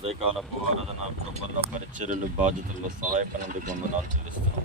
ఉదయకాలపు ఆరాధన కృపల్లో పరిచర్యలు బాధ్యతల్లో సహాయపడినందుకు వందనాలు చెల్లిస్తున్నాం.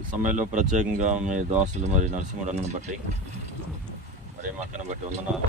ఈ సమయంలో ప్రత్యేకంగా మీ దాసులు మరి నరసింహుడను బట్టి మరి మక్కను బట్టి వందనాలు.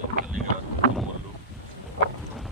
తల్లి గారు తమ్ముళ్ళు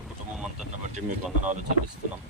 కుటుంబం అంతటిని బట్టి మీకు వందనాలు చెల్లిస్తున్నాం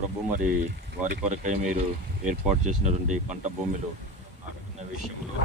ప్రభు. మరి వారి కొరకై మీరు ఏర్పాటు చేసినటువంటి పంట భూమిలో నాటుకునే విషయంలో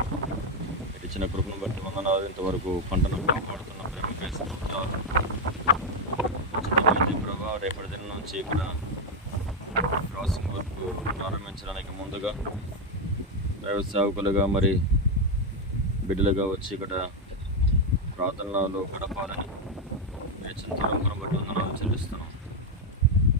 ఇచ్చిన కృపను బట్టి వందనాలు. ఇంతవరకు పంటను కాపాడుతున్న ప్రేమకై స్తోత్రాలు. ఖచ్చితమైతే ప్రభా రేపటి దినం నుంచి ఇక్కడ క్రాసింగ్ వర్క్ ప్రారంభించడానికి ముందుగా దైవ సేవకులుగా మరి బిడ్డలుగా వచ్చి ఇక్కడ ప్రార్థనలో గడపాలని ఇచ్చిన తరంపును బట్టి వందనాలు చెల్లిస్తున్నాం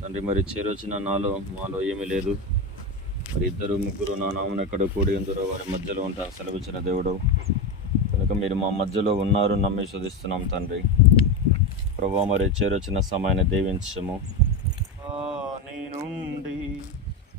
తండ్రి. మరి చేరొచ్చిన మాలో ఏమీ లేదు. మరి 2-3 నా నామం ఎక్కడ కూడి ఉందరో వారి మధ్యలో ఉంటారు సెలవిచ్చిన దేవుడు కనుక మీరు మా మధ్యలో ఉన్నారు నమ్మి శోధిస్తున్నాం తండ్రి. ప్రభా మరి చేరొచ్చిన సమయాన్ని దీవించము. నీ నుండి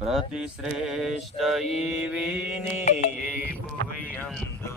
ప్రతి శ్రేష్ఠ ఈవిని భువియందు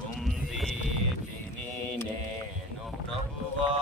పొందితిని నేను ప్రభువా.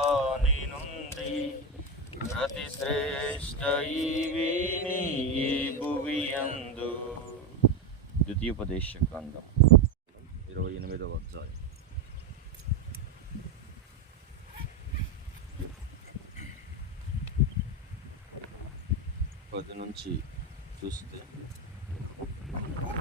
నీ నుండి ప్రతి శ్రేష్ఠ ఈవిని భువియందు. ద్వితీయోపదేశ గ్రంథం 28వ అధ్యాయం. పది నుంచి చూస్తే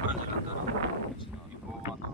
ప్రజలందరూ యెహోవాను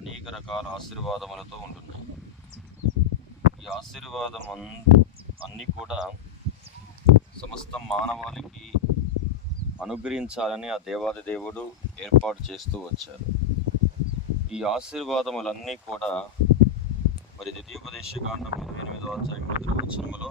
అనేక రకాల ఆశీర్వాదములతో ఉంటున్నాయి. ఈ ఆశీర్వాదం అన్నీ కూడా సమస్త మానవాళికి అనుగ్రహించాలని ఆ దేవాది దేవుడు ఏర్పాటు చేస్తూ వచ్చారు. ఈ ఆశీర్వాదములన్నీ కూడా మరి ద్వితీయోపదేశ కాండం 28వ అధ్యాయం 1వ వచనములో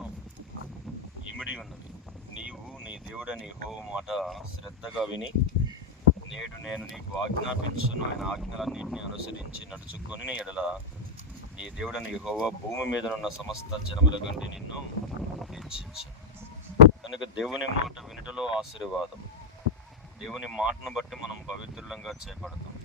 ఇమిడి ఉన్నవి. నీవు నీ దేవుడని యెహోవా మాట శ్రద్ధగా విని నేడు నేను నీకు ఆజ్ఞాపించును ఆయన ఆజ్ఞలన్నింటినీ అనుసరించి నడుచుకొని ఎడల నీ దేవుడని యెహోవా భూమి మీద ఉన్న సమస్త జనముల కంటే నిన్ను హెచ్చించను. కనుక దేవుని మాట వినుటలో ఆశీర్వాదం. దేవుని మాటను బట్టి మనం పవిత్రులంగా చేపడతాం.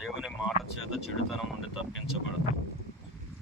దేవుని మాట చేత చెడుతనం నుండి తప్పించబడతాం.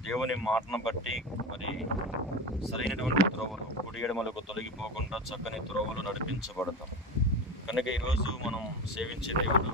దేవుని మాటను బట్టి మరి సరైనటువంటి త్రోవలు కుడి ఎడమలకు తొలగిపోకుండా చక్కని త్రోవలు నడిపించబడతాం. కనుక ఈరోజు మనం సేవించే దేవుడు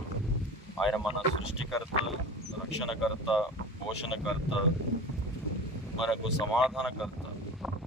ఆయన మన సృష్టికర్త, రక్షణకర్త, పోషణకర్త, మనకు సమాధానకర్త,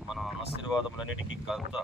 మన ఆశీర్వాదములన్నిటికీ కర్త.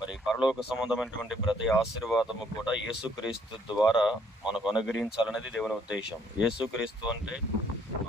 మరి పరలోక సంబంధమైనటువంటి ప్రతి ఆశీర్వాదము కూడా యేసుక్రీస్తు ద్వారా మనకు అనుగ్రహించాలనేది దేవుని ఉద్దేశం. యేసుక్రీస్తు అంటే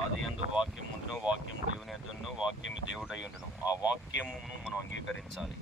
ఆది యందు వాక్యం ఉండును, వాక్యం దేవుని యందును, వాక్యం దేవుడై ఉండును. ఆ వాక్యమును మనం అంగీకరించాలి.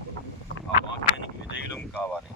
ఆ వాక్యానికి విధేయులం కావాలి.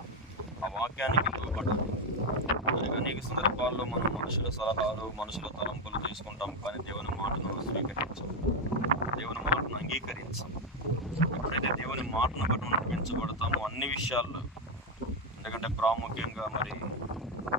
ఆ వాక్యానికి లోబడాలి. అనేక సందర్భాల్లో మనం మనుషుల సలహాలు, మనుషుల తలంపులు తీసుకుంటాం, కానీ దేవుని మాటను స్వీకరించాం, దేవుని మాటను అంగీకరించాం. ఎప్పుడైతే దేవుని మాటను బట్టి నడిపించబడతామో అన్ని విషయాల్లో, ఎందుకంటే ప్రాముఖ్యంగా మరి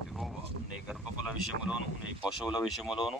యెహోవా నీ గర్భఫల విషయంలోను, నీ పశువుల విషయంలోను,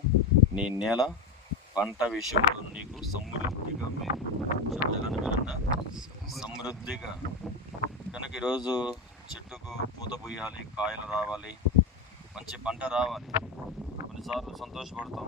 నీ నేల పంట విషయంలోను నీకు సమృద్ధిగా సమృద్ధిగా. కనుక ఈరోజు చెట్టుకు పూత పూయాలి, కాయలు రావాలి, మంచి పంట రావాలి. కొన్నిసార్లు సంతోషపడతాం,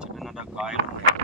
చెట్టు నిండా కాయలు ఉన్నాయి,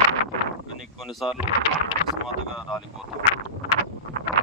కానీ కొన్నిసార్లు అకస్మాత్తుగా రాలిపోతాం.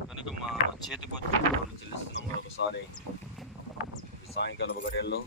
కనుక మా చేతికి వచ్చి చెల్లిస్తున్నాం. ఒకసారి సాయంకాలం గడియల్లో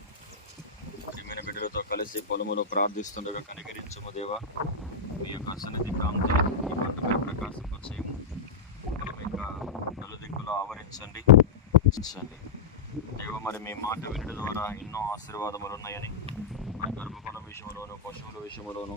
ప్రియమైన బిడ్డలతో కలిసి పొలములో ప్రార్థిస్తుండగా కనికరించము దేవా, మీ యొక్క సన్నిధి కాంతి ఈ పంటపై ప్రకాశింపచేయము, పొలం యొక్క నలుదిక్కులో ఆవరించండి దేవ. మరి మీ మాట వినడం ద్వారా ఎన్నో ఆశీర్వాదములు ఉన్నాయని, మన గర్భఫల విషయంలోను, పశువుల విషయంలోను,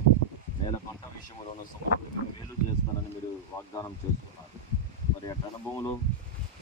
నేల పంట విషయంలోను సమృద్ధిగా మేలు చేస్తానని మీరు వాగ్దానం చేస్తున్నారు. మరి అటు అనుభవంలో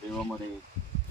దేవ మరి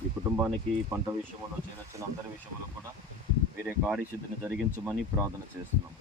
ఈ కుటుంబానికి పంట విషయంలో చేరొచ్చిన అందరి విషయంలో కూడా మీరే కార్యసిద్ధిని జరిగించమని ప్రార్థన చేస్తున్నాం.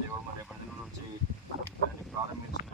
దేవుడు మరి రేపటి దినం నుంచి పనిని ప్రారంభించిన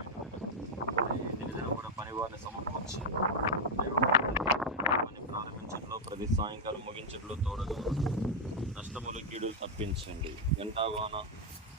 దినదిన కూడా పని వారిని సమకూర్చి దేవుడు పని ప్రారంభించడంలో ప్రతి సాయంకాలం ముగించడంలో తోడుగా నష్టములు కీడులు తప్పించండి. ఎండావాన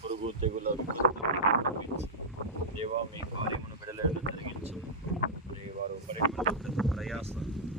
పురుగు తెగుల తప్పించి దేవా మీ కార్యమును బిడలేడు జరిగించండి. వారు పడేటువంటి ప్రతి ప్రయాస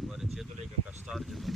వారి చేతుల యొక్క కష్టార్జితం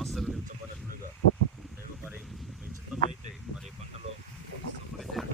ఆశీర్వదించబడినట్లుగా దేవ మరి మీ చిత్తమైతే మరి పంటలో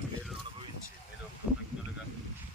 మేలు అనుభవించి మీరు కృతజ్ఞులుగా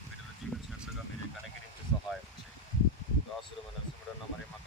బిడ్డలు జీవించినట్లుగా మీరు కనికరించి సహాయం చేయండి. దాసులు నరసింహుడన్న మరి మాకు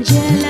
జల